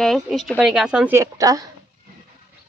Guys strawberry গাছ আনছি একটা,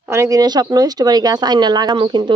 অনেক দিনের স্বপ্ন স্ট্রবেরি গাছ আইনা লাগামু, কিন্তু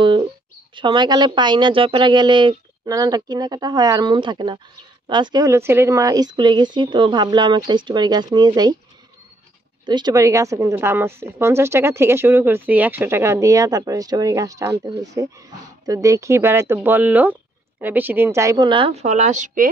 সময়কালে পাই না। জয়পাড়া গেলে নানানটা কেনাকাটা হয় আর মন থাকে না। তো আজকে হলো ছেলের মা স্কুলে গেছি, তো ভাবলাম একটা স্ট্রবেরি গাছ নিয়ে যাই। তো স্ট্রবেরি গাছও কিন্তু দাম আছে, 50 টাকা থেকে শুরু করছি, 100 টাকা দিয়া তারপরে স্ট্রবেরি গাছটা আনতে হয়েছে। তো দেখি বেড়াই তো বললো বেশি দিন যাইবো না, ফল আসবে।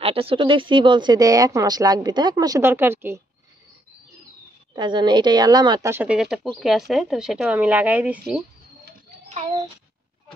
আর একটা ছোট দেখছি বলছে যে 1 মাস লাগবে, তো 1 মাসের দরকার কি, তার জন্য এটাই আনলাম। আর তার সাথে একটা পুটকি আছে, তো সেটাও আমি লাগাই দিছি।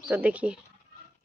তো দেখি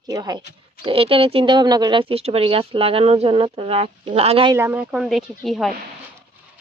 কি হয়। তো এটা চিন্তা ভাবনা করে রাখছি স্ট্রবেরি গাছ লাগানোর জন্য, তো লাগাইলাম, এখন দেখি কি হয়।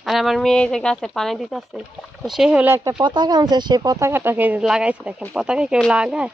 আর আমার মেয়ে যে গাছে পানি দিতেছে, তো সে হলো একটা পতাকা আনছে, সেই পতাকাটাকে লাগাইছে। দেখেন পতাকা কেউ লাগায়,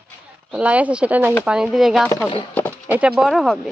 তো লাগাইছে সেটা নাকি পানি দিলে গাছ হবে, এটা বড় হবে।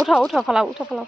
উঠাও উঠাও ফেলাও, উঠা ফেলাও।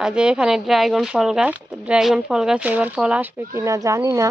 আর যে এখানে ড্রাগন ফল গাছ, ড্রাগন ফল গাছ এবার ফল আসবে কিনা জানি না।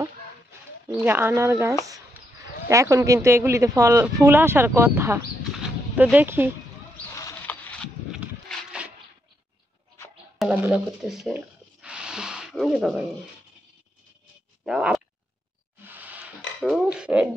যে আনার গাছ, এখন কিন্তু এগুলিতে ফুল আসার কথা, তো দেখি। খেলাধুলা করতেছে বাবা,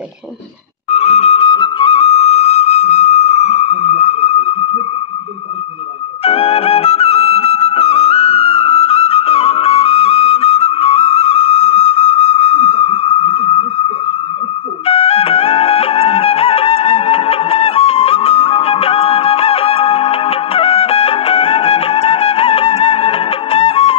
দেখেন